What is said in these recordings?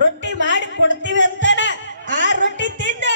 ರೊಟ್ಟಿ ಮಾಡಿ ಕೊಡ್ತೀವಿ ಅಂತಾನ ಆ ರೊಟ್ಟಿ ತಿಂದ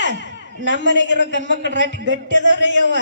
ನಮ್ಮ ಮನೆಗಿರೋ ಗಂಡ್ಮಕ್ಳು ರೊಟ್ಟಿ ಗಟ್ಟಿ ಅದಾವ್ರಿ ಯವ್ವ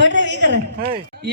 ಬಡ್ರಿ ಈಗರ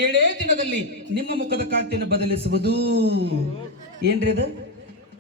7 ದಿನದಲ್ಲಿ ನಿಮ್ಮ ಮುಖದ ಕಾಂತಿಯನ್ನು ಬದಲಿಸುವುದು ಏನ್ರಿ ಅದು?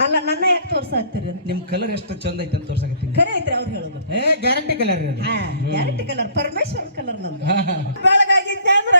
ಅಲ್ಲ ನನ್ನ ಯಾಕೆ ತೋರ್ಸಾತ್ತೀರಿ ನಿಮ್ ಕಲರ್ ಎಷ್ಟು ಚಂದ ಐತೆ ಅಂತ ತೋರ್ಸಾಕತ್ತೀನಿ. ಖರೆ ಐತ್ರಿ ಅವ್ರು ಹೇಳೋದು. Guarantee colour guarantee colour Parameshwar colour ನಂದು ಬೆಳಗಾಗಿದ್ದೆ ಅಂದ್ರ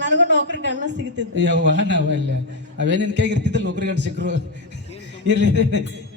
ನನಗೂ ನೌಕರಿ ಗಣ್ಣ ಸಿಗ್ತಿದ್ದು. ಯವ್ವ ನಾವಲ್ಲ ಅವೇನಿನ್ ಕೈಗಿರ್ತಿದ್ದ ನೌಕರಿ ಗಂಡ ಸಿಕ್ಕರು. ಇಲ್ಲಿ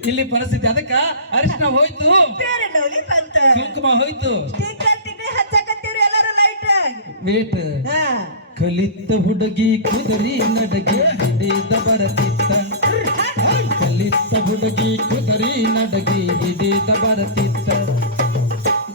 ಇಲ್ಲಿ ಪರಿಸ್ಥಿತಿ ಅದಕ್ಕ ಅರಿಶಿನ ಹೋಯ್ತು, ಬೇರೆ ಡೌಲಿ ಬಂತ, ಕುಂಕುಮ ಹೋಯ್ತು, ಟಿಕಲ್ ಹಚ್ಚಕತ್ತೀವ್ರಿ ಎಲ್ಲರೂ ಲೈಟ್ ವೇಟ್. ಕಲಿತ ಹುಡುಗಿ ಕುದರಿ ನಡಗೆ ಹಿಡಿದ ಬರತಿತ್ತ, ಕಲಿತ ಹುಡುಗಿ ಕುದರಿ ನಡಗಿ ಹಿಡಿದ ಬರತಿತ್ತ.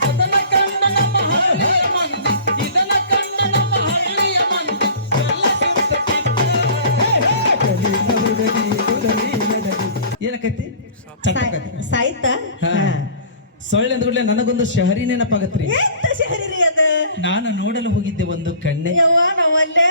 ಅದನ್ನ ಕಂಡ ನಮ್ಮ ಹಳ್ಳಿಯ ಮಂದಿ, ಇದನ್ನ ಕಂಡ ನಮ್ಮ ಹಳ್ಳಿಯ ಮಂದಿ ಎಲ್ಲ ಸುತ್ತಕ್ಕಿತ್ತ. ಕಲಿತ ಹುಡುಗಿ ಕುದರಿ ನಡಗಿ ಏನಕೈತಿ ಸಾಯ್ತ ಸೊಳ್ಳೆ ಅಂದ್ಬಿಡ್ಲೆ ನನಗೊಂದು ಶಹರಿ ನೆನಪಾಗತ್ರಿ. ಎಂತ ಶಹರಿ ರೀ ಅದ? ನಾನು ನೋಡಲು ಹೋಗಿದ್ದೆ ಒಂದು ಕಣ್ಣೆ. ಯವ್ವ ನಾವಲ್ಲೇ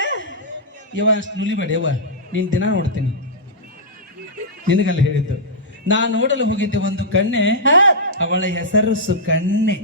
ಯವ್ವ ಅಷ್ಟು ನುಲಿಬೇಡಿ ಯವ್ವ, ನೀನ್ ದಿನ ನೋಡ್ತೀನಿ, ನಿನಗಲ್ಲ ಹೇಳಿದ್ದು. ನಾ ನೋಡಲು ಹೋಗಿದ್ದೆ ಒಂದು ಕಣ್ಣೆ, ಅವಳ ಹೆಸರು ಸುಕನ್ಯೆ.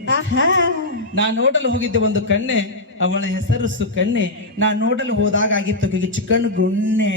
ನಾ ನೋಡಲು ಹೋಗಿದ್ದೆ ಒಂದು ಕಣ್ಣೆ, ಅವಳ ಹೆಸರು ಸುಕನ್ಯೆ. ನಾ ನೋಡಲು ಹೋದಾಗ ಆಗಿತ್ತು ಚಿಕನ್ ಗುಣ್ಣೆ.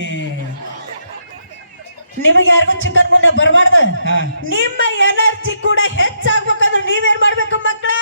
ನಿಮಗೆ ಯಾರಿಗೂ ಚಿಕನ್ ಗುಂಡೆ ಬರಬಾರ್ದು. ನಿಮ್ಮ ಎನರ್ಜಿ ಕೂಡ ಹೆಚ್ಚಾಗ್ಬೇಕಂದ್ರೆ ನೀವೇನ್ ಮಾಡ್ಬೇಕು ಮಕ್ಕಳ?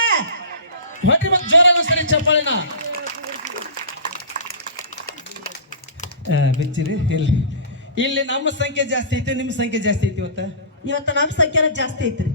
ಹೊಟ್ಟೆ ಮತ್ತೆ ಜೋರಾಗ ಸರಿ ಚಪ್ಪಾಳಿನ ಬಿಚ್ಚಿರಿ. ಇಲ್ಲಿ ಇಲ್ಲಿ ನಮ್ಮ ಸಂಖ್ಯೆ ಜಾಸ್ತಿ ಐತಿ, ನಿಮ್ಮ ಸಂಖ್ಯೆ ಜಾಸ್ತಿ ಐತಿ. ಇವತ್ತು ನಮ್ಮ ಸಂಖ್ಯೆನ ಜಾಸ್ತಿ ಐತ್ರಿ.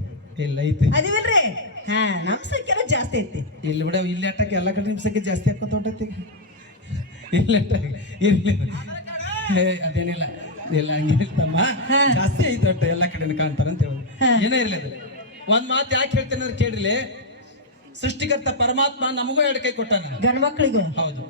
ಇಲ್ಲ ಐತಿ ಅದಿವಿಲ್ರಿ? ನಮ್ಮ ಸಂಖ್ಯೆನ ಜಾಸ್ತಿ ಐತಿ. ಇಲ್ಲಿ ಬಿಡ, ಇಲ್ಲಿ ಅಟ್ಟಕ್ಕೆ ಎಲ್ಲ ಕಡೆ ನಿಮ್ಮ ಸಂಖ್ಯೆ ಜಾಸ್ತಿ ಹಾಕೋತ ಹೊಂಟೈತಿ. ಇಲ್ಲಿ ಅಟ್ಟಕ್ಕೆ ಇಲ್ಲಿ ಅದೇನಿಲ್ಲ, ಎಲ್ಲ ಹಂಗಿರ್ತಮ್ಮ ಜಾಸ್ತಿ ಐತೆ ಒಟ್ಟು ಎಲ್ಲ ಕಡೆ ಕಾಣ್ತಾರ ಅಂತ ಹೇಳುದು. ಏನೇ ಇರ್ಲಿ ಅದು ಒಂದ್ ಮಾತು ಯಾಕೆ ಹೇಳ್ತೇನೆ ಅಂದ್ರೆ ಕೇಳಿರ್ಲಿ. ಸೃಷ್ಟಿಕರ್ತ ಪರಮಾತ್ಮ ನಮಗೂ 2 ಕೈ ಕೊಟ್ಟಾನ, ಗಂಡ ಮಕ್ಕಳಿಗೂ. ಹೌದು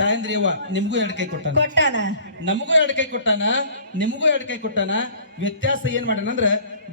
ತಾಯಂದ್ರಿ ಅವ್ವ ನಿಮ್ಗೂ 2 ಕೈ ಕೊಟ್ಟಾನ, ನಮಗೂ 2 ಕೈ ಕೊಟ್ಟಾನ, ನಿಮಗೂ 2 ಕೈ ಕೊಟ್ಟಾನ. ವ್ಯತ್ಯಾಸ ಏನ್ ಮಾಡ್ಯಾನ ಅಂದ್ರ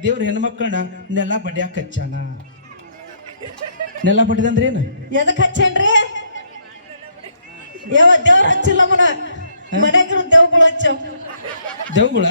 ದೇವ್ರ ಹೆಣ್ಮಕ್ಳನ್ನ ನೆಲ ಬಡಿಯಾಕ ಹಚ್ಚಾನ. ನೆಲ ಬಡಿದಂದ್ರೆ ಏನು? ಎದಕ್ ಹಚ್ಚೇನ್ರಿ? ಯಾವ ದೇವ್ರ ಹಚ್ಚಿಲ್ಲ ಮನ ಮನೆಗಿರೋ ದೇವ್ಗಳು ಹಚ್ಚ ದೇವ್ಗಳ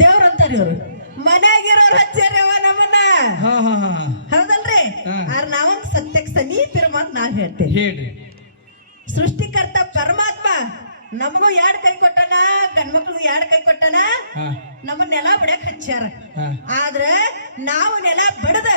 ದೇವ್ರ ಅಂತಾರ ಇವ್ರು. ಮನ್ಯಾಗಿರೋರು ಹಚ್ಚಾರ್ಯವ ನಮ್ಮನ್ನ. ಹೌದಲ್ರಿ? ನಾವೊಂದು ಸತ್ಯಕ್ಕೆ ಸಮೀಪಿರ ಮಾತು ನಾವ್ ಹೇಳ್ತೇವೆ. ಹೇಳ್ರಿ. ಸೃಷ್ಟಿಕರ್ತ ಪರಮಾತ್ಮ ನಮಗೂ 2 ಕೈ ಕೊಟ್ಟನ, ಗಂಡ್ಮಕ್ಳಿಗೂ 2 ಕೈ ಕೊಟ್ಟನ. ನಮ್ಮ ನೆಲ ಬಡ್ಯಾಕ ಹಚ್ಚಾರ. ಆದ್ರ ನಾವು ನೆಲ ಬಡದ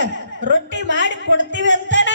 ರೊಟ್ಟಿ ಮಾಡಿ ಕೊಡ್ತೀವಿ ಅಂತಾನ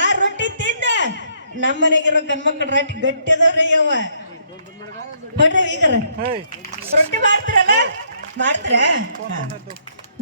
ಆ ರೊಟ್ಟಿ ತಿಂದ ನಮ್ಮ ಮನೆಗಿರೋ ಗಂಡ್ಮಕ್ಳು ರೊಟ್ಟಿ ಗಟ್ಟಿ ಅದಾವ್ರಿ ಯವ್ವ ಬಡ್ರಿ ಈಗರ. ರೊಟ್ಟಿ ಮಾಡ್ತಿರಲ್ಲ ಮಾಡ್ತೀರ?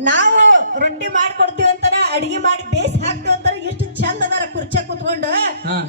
ನಾವು ರೊಟ್ಟಿ ಮಾಡ್ಕೊಡ್ತೀವಿ ಅಂತಾನ ಅಡಿಗೆ ಮಾಡಿ ಬೇಯಿಸಿ ಹಾಕ್ತಿವಿ ಅಂತಾರ. ಎಷ್ಟು ಚಂದ ಅದಾರ ಕುರ್ಚಿ ಕುತ್ಕೊಂಡು.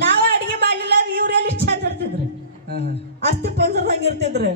ನಾವು ಅಡಿಗೆ ಮಾಡ್ಲಿಲ್ಲ ಇವ್ರೆಲ್ಲಿ ಇಷ್ಟ ಚಂದ ಇರ್ತಿದ್ರು, ಅಸ್ತಿ ಪಂಚದಂಗ ಇರ್ತಿದ್ರು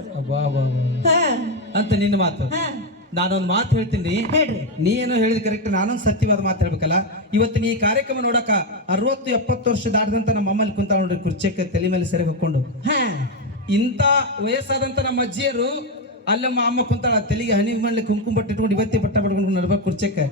ಅಂತ ನಿನ್ನ ಮಾತು. ನಾನೊಂದು ಮಾತು ಹೇಳ್ತೀನಿ, ನೀ ಏನೋ ಹೇಳಿದ ಕರೆಕ್ಟ್, ನಾನೊಂದು ಸತ್ಯವಾದ ಮಾತು ಹೇಳ್ಬೇಕಲ್ಲ. ಇವತ್ತು ನೀ ಕಾರ್ಯಕ್ರಮ ನೋಡಕ 60-70 ವರ್ಷ ದಾಟದಂತ ನಮ್ಮ ಅಮ್ಮಲ್ಲಿ ಕುಂತ ನೋಡ್ರಿ, ಕುರ್ಚಕ್ಕೆ ತಲೆ ಮೇಲೆ ಸೆರೆ ಹಾಕೊಂಡು. ಇಂತ ವಯಸ್ಸಾದಂತ ನಮ್ಮ ಅಜ್ಜಿಯರು ಅಲ್ಲಮ್ಮ ಅಮ್ಮ ಕುಂತಾಳ, ತಲೆಗೆ ಹನಿ ಮಾಡ್ಲಿ ಕುಂಕುಮ ಬಟ್ಟೆ ಇಟ್ಕೊಂಡು ಇವತ್ತಿ ಬಟ್ಟ ಪಡ್ಕೊಂಡು ನಡ್ಬೇಕು ಕುರ್ಚಕ್ಕೆ.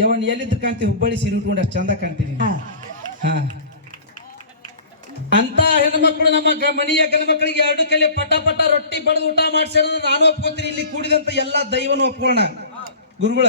ಯವನ್ ಎಲ್ಲಿದ್ರು ಕಾಣ್ತೀವಿ, ಹುಬ್ಬಳ್ಳಿ ಸೀರೆ ಉಟ್ಕೊಂಡು ಅಷ್ಟು ಚಂದ ಕಾಣ್ತೀವಿ. ಅಂತ ಹೆಣ್ಮಕ್ಳು ನಮ್ಮ ಮನೆಯ ಗಂಡ ಮಕ್ಕಳಿಗೆ 2 ಕೈಲಿ ಪಟ ಪಟ ರೊಟ್ಟಿ ಬಡದು ಊಟ ಮಾಡಿಸಿರೋದು ನಾನು ಒಪ್ಕೋತೀನಿ. ಇಲ್ಲಿ ಕೂಡಿದಂತ ಎಲ್ಲಾ ದೈವನು ಒಪ್ಕೊಳ್ಳೋಣ. ಗುರುಗಳ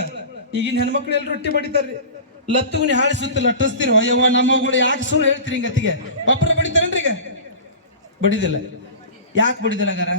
ಈಗಿನ ಹೆಣ್ಮಕ್ಳು ಎಲ್ಲಿ ರೊಟ್ಟಿ ಬಡಿತಾರ್ರಿ, ಲತ್ತುಗುನಿ ಹಾಳಿ ಸುತ್ತ ಲಟ್ಟಿಸ್ತೀರೋ. ಅಯ್ಯವ್ವ ನಮ್ಮಗಳು ಯಾಕೆ ಸುಳ್ಳು ಹೇಳ್ತೀರಿ ಹಿಂಗತ್ತಿಗೆ? ಒಬ್ಬರ ಬಡಿತಾರೇನ್ರಿ? ಈಗ ಬಡಿದಿಲ್ಲ. ಯಾಕೆ ಬಡಿದಿಲ್ಲ ಹಂಗಾರ?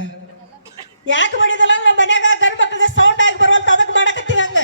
ಯಾಕೆ ಬಡಿದಿಲ್ಲ? ನಮ್ಮ ಮನ್ಯಾಗ ಗಂಡ ಮಕ್ಕಳಿಗೆ ಸೌಂಡ್ ಆಗಿ ಬರುವಂತ ಅದಕ್ಕೆ ಮಾಡಕತ್ತೀವಿ ಹಂಗ.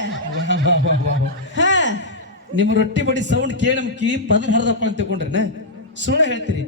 ನಿಮ್ಮ ರೊಟ್ಟಿ ಬಡಿ ಸೌಂಡ್ ಕೇಳಿ ನಮ್ ಕಿವಿ ಪದ ಹರಿದಪ್ಪ ಅಂತ ತಿಳ್ಕೊಂಡ್ರೇನ? ಸುಳ್ಳು ಹೇಳ್ತೀರಿ.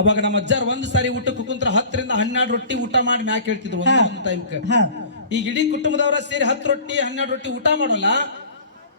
ಅವಾಗ ನಮ್ಮ ಅಜ್ಜಾರ್ ಒಂದ್ ಸಾರಿ ಊಟಕ್ಕೆ ಕುಂತ್ರ 10-12 ರೊಟ್ಟಿ ಊಟ ಮಾಡಿ ಮ್ಯಾಕ್ ಹೇಳ್ತಿದ್ರು ಒಂದು ಟೈಮ್ಗೆ. ಈಗ ಇಡೀ ಕುಟುಂಬದವರ ಸೇರಿ 10 ರೊಟ್ಟಿ 12 ರೊಟ್ಟಿ ಊಟ ಮಾಡೋಲ್ಲ.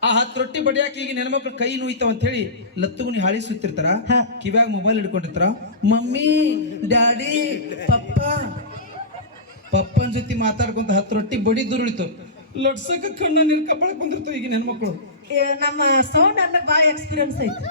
ಆ 10 ರೊಟ್ಟಿ ಬಡಿಯಾಕ ಈಗ ಹೆಣ್ಮಕ್ಳು ಕೈ ನೋಯ್ತಾವ ಅಂತ ಹೇಳಿ ಲತ್ತುಗುನಿ ಹಾಳಿ ಸುತ್ತಿರ್ತಾರ, ಕಿವ್ಯಾಗ ಮೊಬೈಲ್ ಹಿಡ್ಕೊಂಡಿರ್ತಾರ. ಮಮ್ಮಿ ಡ್ಯಾಡಿ ಪಪ್ಪನ್ ಜೊತೆ ಮಾತಾಡ್ಕೊಂತ 10 ರೊಟ್ಟಿ ಬಡಿ ದುರುಳಿತು ಲಡ್ಸಕ ಕಣ್ಣ ನೀರ್ ಕಪ್ಪಳಕ್ ಬಂದಿರ್ತಾವ ಈಗಿನ ಹೆಣ್ಮಕ್ಳು. ನಮ್ಮ ಸೌಂಡ್ ಅಂದ್ರೆ ಬಾಳ ಎಕ್ಸ್ಪೀರಿಯನ್ಸ್ ಐತಿ.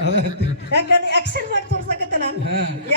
ಯಾಕಂದ್ರೆ ಆಕ್ಷನ್ ಮಾಡಿ ತೋರ್ಸಕತ್ತ ನಾನು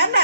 ಎಲ್ಲ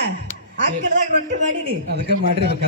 ಹಾಕಿದಾಗ ರೊಟ್ಟಿ ಮಾಡಿನಿ, ಅದಕ್ಕೆ ಮಾಡಿರ್ಬೇಕ.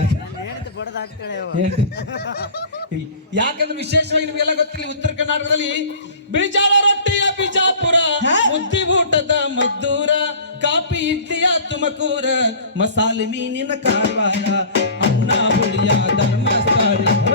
ಯಾಕಂದ್ರೆ ವಿಶೇಷವಾಗಿ ನಿಮ್ಗೆಲ್ಲ ಗೊತ್ತಿಲ್ಲ, ಉತ್ತರ ಕರ್ನಾಟಕದಲ್ಲಿ ಬಿಳಿಜಾಳ ರೊಟ್ಟಿಯ ಬಿಜಾಪುರ, ಮುದ್ದಿ ಊಟದ ಮದ್ದೂರ, ಕಾಪಿ ಇಡ್ಲಿಯ ತುಮಕೂರ, ಮಸಾಲೆ ಮೀನಿನ ಕಾರವಾರ, ಅನ್ನ ಹುಳಿಯ ಧರ್ಮಸ್ಥಳ,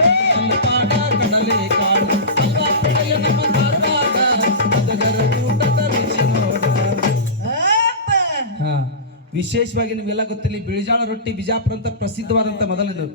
ವಿಶೇಷವಾಗಿ ನಿಮ್ಗೆಲ್ಲ ಗೊತ್ತಿಲ್ಲ ಬಿಳಿಜಾಳ ರೊಟ್ಟಿ ಬಿಜಾಪುರ ಅಂತ ಪ್ರಸಿದ್ಧವಾದಂತ ಮೊದಲನೇದು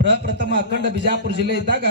ಪ್ರಪ್ರಥಮ ಅಖಂಡ ಬಿಜಾಪುರ ಜಿಲ್ಲೆ ಇದ್ದಾಗ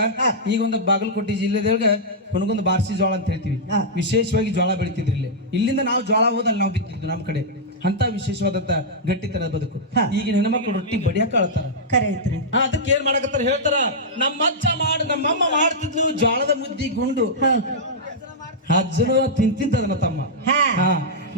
ಈಗ ಒಂದು ಬಾಗಲಕೋಟೆ ಜಿಲ್ಲೆದೊಳಗೆ ಹುಣಗೊಂದು ಬಾರ್ಸಿ ಜೋಳ ಅಂತ ಹೇಳ್ತೀವಿ. ವಿಶೇಷವಾಗಿ ಜೋಳ ಬೆಳಿತಿದ್ರಿ ಇಲ್ಲಿ. ಇಲ್ಲಿಂದ ನಾವು ಜೋಳ ಹೋದಲ್ಲಿ ನಾವು ಬಿತ್ತಿದ್ದು ನಮ್ಮ ಕಡೆ ಅಂತ ವಿಶೇಷವಾದಂತ ಗಟ್ಟಿತನದ ಬದುಕು. ಈಗಿನ ಹೆಣ್ಮಕ್ಳು ರೊಟ್ಟಿ ಬಡಿಯಾಕ ಅಳ್ತಾರ. ಕರೆ ಐತ್ರಿ. ಅದಕ್ಕೆ ಏನ್ ಮಾಡಕತ್ತಾರ ಹೇಳ್ತಾರ, ನಮ್ಮಮ್ಮ ಮಾಡ್ತಿದ್ಲು ಜೋಳದ ಮುದ್ದಿ ಗುಂಡು. ಅಜ್ಜನು ತಿಂತಿದ್ದದನ್ನ ತಮ್ಮ.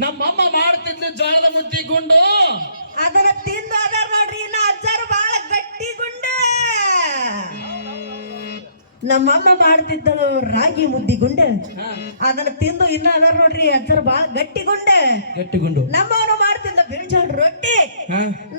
ನಮ್ಮಮ್ಮ ಮಾಡ್ತಿದ್ಲು ಜೋಳದ ಮುದ್ದಿ ಗುಂಡು, ಅದನ್ನ ತಿಂದು ಅದಾರ ನೋಡ್ರಿ. ಇನ್ನ ಅಜ್ಜಾರು ಬಹಳ ಗಟ್ಟಿ ಗುಂಡ. ನಮ್ಮಮ್ಮ ಮಾಡ್ತಿದ್ದಳು ರಾಗಿ ಮುದ್ದಿ ಗುಂಡ, ಅದನ್ನ ತಿಂದು ಇನ್ನ ಅದಾರ ನೋಡ್ರಿ ಅಜ್ಜಾರು ಬಹಳ ಗಟ್ಟಿ ಗುಂಡು. ನಮ್ಮವನು ಮಾಡ್ತಿದ್ದ ಬಿಳಿಜಾಳ ರೊಟ್ಟಿ,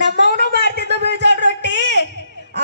ನಮ್ಮವನು ಮಾಡ್ತಿದ್ದ ಬಿಳಿಜಾಳ ರೊಟ್ಟಿ,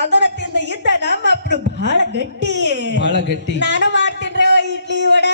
ಅದನ್ನ ತಿಂದು ಇದ್ದ ನಮ್ಮ ಅಪ್ಪನು ಬಹಳ ಗಟ್ಟಿ. ನಾನು ಮಾಡ್ತಿದ್ರೆ ಇಡ್ಲಿ ವಡ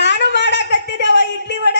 ನಾನು ಮಾಡಾಕತ್ತಿದ್ದೇವ ಇಡ್ಲಿ ವಡ.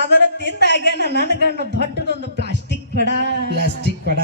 ಅದನ್ನ ತಿಂದಾಗೇನ ನನ್ನ ಗಂಡ ದೊಡ್ಡದೊಂದು ಪ್ಲಾಸ್ಟಿಕ್ ವಡ.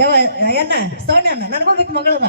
ಯಾವ ಏನ ಸೋಣ್ಯನ ನನಗೋಗ್ಬೇಕು ಮಗಳದ.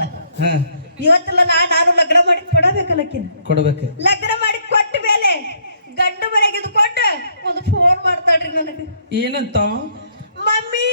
ಇವತ್ತೆಲ್ಲ ನಾನು ಲಗ್ನ ಮಾಡಿ ಕೊಡಬೇಕು. ಲಗ್ನ ಮಾಡಿ ಕೊಟ್ಟ ಮೇಲೆ ಗಂಡು ಮನೆಗೆ ಇದು ಕೊಟ್ಟು ಒಂದು ಫೋನ್ ಮಾಡ್ತಾಳ್ರಿ ನನಗೆ. ಏನಂತ? ಮಮ್ಮಿ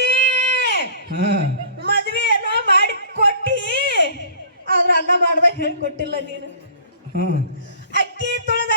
ಮದ್ವೆ ಏನೋ ಮಾಡಿ ಕೊಟ್ಟಿ, ಆದ್ರೆ ಅನ್ನ ಮಾಡ್ದಾಗ ಹೇಳ್ಕೊಟ್ಟಿಲ್ಲ ನೀನು. ಅಕ್ಕಿ ತೊಳೆದ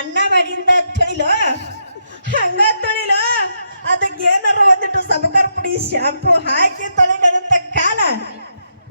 ಅನ್ನ ಮಾಡಿಂದ ತೊಳಿಲೋ ಹಂಗ ತೊಳಿಲೋ, ಅದಕ್ಕೆ ಏನಾರ ಒಂದಿಟ್ಟು ಸಬಕಾರ ಪುಡಿ ಶಾಂಪು ಹಾಕಿ ತೊಳೆದಂತ ಕಾಲ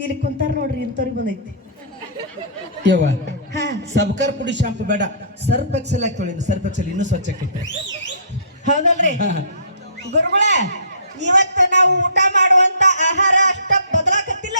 ಇಲ್ಲಿ ಕುಂತಾರ ನೋಡ್ರಿ. ಇಂಥವ್ರಿಗೆ ಬಂದೈತಿ. ಯವ್ವ ಸಬಕಾರ ಪುಡಿ ಶಾಂಪು ಬೇಡ, ಸರ್ಫ್ ಎಕ್ಸೆಲ್ ಹಾಕಿ ತೊಳಿ. ಸರ್ಫ್ ಎಕ್ಸೆಲ್ ಇನ್ನೂ ಸ್ವಚ್ಛ ಆಕೈತೆ. ಹೌದಲ್ರಿ ಗುರುಗಳ? ಇವತ್ತು ನಾವು ಊಟ ಮಾಡುವಂತ ಆಹಾರ ಅಷ್ಟ ಬದಲಾಕತ್ತಿಲ್ಲ,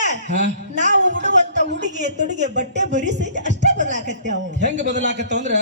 ನಾವು ಉಡುವಂತ ಉಡುಗೆ ತೊಡುಗೆ ಬಟ್ಟೆ ಬರಿಸಿ ಅಷ್ಟೇ ಬದಲಾಕತ್ತೇವು. ಹೆಂಗ ಬದಲಾಕತ್ತವ ಅಂದ್ರ,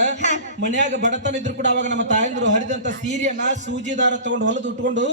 ಮನ್ಯಾಗ ಬಡತನ ಇದ್ರು ಕೂಡ ಅವಾಗ ನಮ್ಮ ತಾಯಂದ್ರು ಹರಿದಂತ ಸೀರೆಯನ್ನ ಸೂಜಿ ದಾರ ತಗೊಂಡು ಹೊಲದು ಉಟ್ಕೊಂಡು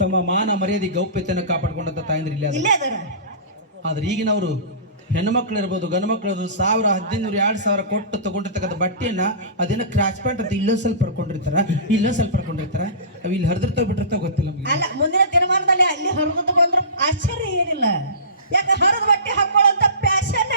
ತಮ್ಮ ಮಾನ ಮರ್ಯಾದೆ ಗೌಪ್ಯತೆಯನ್ನು ಕಾಪಾಡ್ಕೊಂಡಂತ ತಾಯಂದ್ರು ಇಲ್ಲೇ ಅದಾರ. ಆದ್ರೆ ಈಗಿನವರು ಹೆಣ್ಮಕ್ಳು ಇರ್ಬೋದು ಗಂಡು ಮಕ್ಳು ಇರ್ಬೋದು 1000, 1500, 2000 ಕೊಟ್ಟು ತಗೊಂಡಿರ್ತಕ್ಕಂಥ ಬಟ್ಟೆಯನ್ನ ಅದೇನ ಕ್ರಾಚ್ ಪ್ಯಾಂಟ್ ಅಂತ ಇಲ್ಲೊಂದ್ ಸ್ವಲ್ಪ ಹರ್ಕೊಂಡಿರ್ತಾರ, ಅವ್ ಇಲ್ಲಿ ಹರಿದಿರ್ತಾವ ಬಿಟ್ಟಿರ್ತಾವ ಗೊತ್ತಿಲ್ಲ. ಅಲ್ಲ, ಮುಂದಿನ ದಿನಮಾನದಲ್ಲಿ ಅಲ್ಲಿ ಹರಿದು ಬಂದ್ರು ಆಶ್ಚರ್ಯ ಏನಿಲ್ಲ. ಯಾಕ ಹರಿದ ಬಟ್ಟೆ ಹಾಕೊಳ್ಳುವಂತ ಪ್ಯಾಶನ್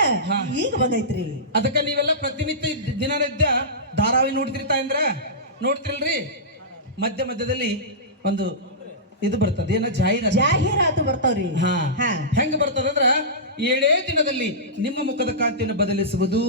ಈಗ ಬಂದೈತ್ರಿ. ಅದಕ್ಕ ನೀವೆಲ್ಲ ಪ್ರತಿನಿತ್ಯ ದಿನನಿತ್ಯ ಧಾರಾವಾಹಿ ನೋಡ್ತಿರಲ್ರಿ? ಮಧ್ಯದಲ್ಲಿ ಒಂದು ಇದು ಬರ್ತದ, ಏನ ಜಾಹೀರಾತು ಬರ್ತಾವ್ರಿ. ಹೆಂಗ ಬರ್ತದಂದ್ರ, 7 ದಿನದಲ್ಲಿ ನಿಮ್ಮ ಮುಖದ ಕಾಂತಿಯನ್ನು ಬದಲಿಸುವುದು.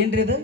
ಏನ್ರಿ ಅದು?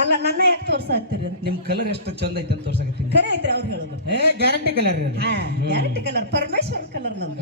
ಅಲ್ಲ, ನನ್ನ ಯಾಕೆ ತೋರ್ಸಾಕ್ತಿರಿ? ನಿಮ್ ಕಲರ್ ಎಷ್ಟು ಚಂದ ಐತೆ ಅಂತ ತೋರ್ಸಾಕತ್ತೀನಿ. ಖರೆ ಐತ್ರಿ ಅವ್ರು ಹೇಳೋದು. Guarantee colour. Guarantee colour, Parameshwara colour ನಮ್ದು.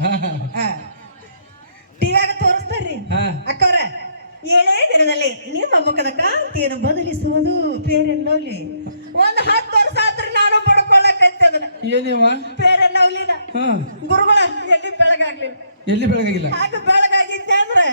ಟಿವಿಯಾಗ ತೋರಿಸ್ತಾರ್ರಿ ಅಕ್ಕವ್ರ. 7 ದಿನದಲ್ಲಿ ನಿಮ್ಮ ಮುಖದ ಕಾಂತಿಯನ್ನು ಬದಲಿಸುವುದು. ಫೇರ್ ಅಂಡ್ ಲವ್ಲಿ ಒಂದ್ 10 ವರ್ಷ ಆತ್ರಿ ನಾನು ಪಡ್ಕೊಳ್ಳಕೈತೆ ಅದನ್ನ. ಏನೇವ ಫೇರ್ ಅಂಡ್ ಲವ್ಲಿನ ಗುರುಗಳ ಎಲ್ಲಿ ಬೆಳಗಾಗಿಲ್ಲ. ಹಾಗೆ ಬೆಳಗಾಗಿದ್ದೆ ಅಂದ್ರೆ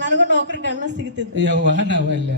ನನಗೂ ನೌಕರಿ ಗಂಡ ಸಿಗ್ತಿತ್ತು. ಯವ್ವ ನಾವಲ್ಲ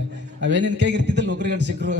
ಅವೇನಿನ್ ಕೈಗಿರ್ತಿದ್ದ ನೌಕರಿ ಗಂಡ ಸಿಕ್ಕರು.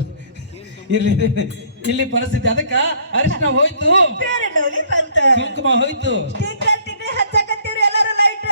ಇಲ್ಲಿ ಪರಿಸ್ಥಿತಿ ಅದಕ್ಕ ಅರಿಶಿನ ಹೋಯ್ತು, ಫೇರ್ ಅಂಡ್ ಲವ್ಲಿ ಬಂತ, ಕುಂಕುಮ ಹೋಯ್ತು, ಟಿಕ್ಕಲ್ ಹಚ್ಚಕತ್ತೀವ್ರಿ ಎಲ್ಲರೂ ಲೈಟ್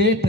ವೇಟ್.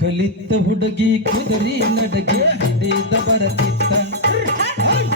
ಕಲಿತ ಹುಡುಗಿ ಕುದರಿ ನಡಗೆ ಹಿಡಿದ ಬರತಿತ್ತ,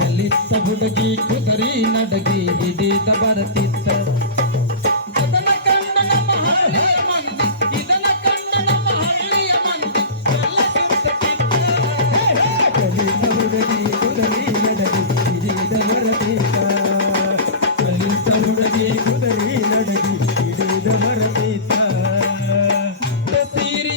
ಕಲಿತ ಹುಡುಗಿ ಕುದರಿ ನಡಗೆ ಹಿಡಿದ ಬರತಿತ್ತ.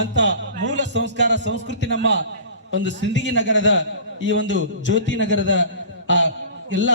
ಅಂತ ಮೂಲ ಸಂಸ್ಕಾರ ಸಂಸ್ಕೃತಿ ನಮ್ಮ ಒಂದು ಸಿಂದಗಿ ನಗರದ ಈ ಒಂದು ಜ್ಯೋತಿ ನಗರದ ಆ ಎಲ್ಲ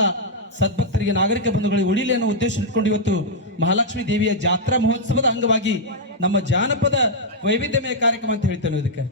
ಸದ್ಭಕ್ತರಿಗೆ ನಾಗರಿಕ ಬಂಧುಗಳಿಗೆ ಉಳಿಲಿ ಅನ್ನೋ ಉದ್ದೇಶ ಇಟ್ಕೊಂಡು ಇವತ್ತು ಮಹಾಲಕ್ಷ್ಮೀ ದೇವಿಯ ಜಾತ್ರಾ ಮಹೋತ್ಸವದ ಅಂಗವಾಗಿ ನಮ್ಮ ಜಾನಪದ ವೈವಿಧ್ಯಮಯ ಕಾರ್ಯಕ್ರಮ ಅಂತ ಹೇಳ್ತೇನೆ. ಇದಕ್ಕೆ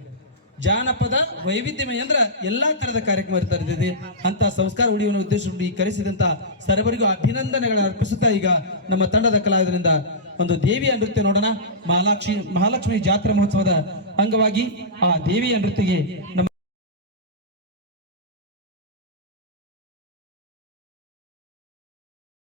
ಜಾನಪದ ವೈವಿಧ್ಯಮಯ ಅಂದ್ರ ಎಲ್ಲಾ ತರದ ಕಾರ್ಯಕ್ರಮ ಇರ್ತಾರೆ. ಅಂತ ಸಂಸ್ಕಾರ ಉಳಿಯುವ ಉದ್ದೇಶ ಕರೆಸಿದಂತ ಸರ್ವರಿಗೂ ಅಭಿನಂದನೆಗಳನ್ನು ಅರ್ಪಿಸುತ್ತಾ ಈಗ ನಮ್ಮ ತಂಡದ ಕಲಾವಿದರಿಂದ ಒಂದು ದೇವಿಯ ನೃತ್ಯ ನೋಡೋಣ. ಮಹಾಲಕ್ಷ್ಮಿ ಜಾತ್ರಾ ಮಹೋತ್ಸವದ ಅಂಗವಾಗಿ ಆ ದೇವಿಯ ನೃತ್ಯಗೆ ನಮ್ಮ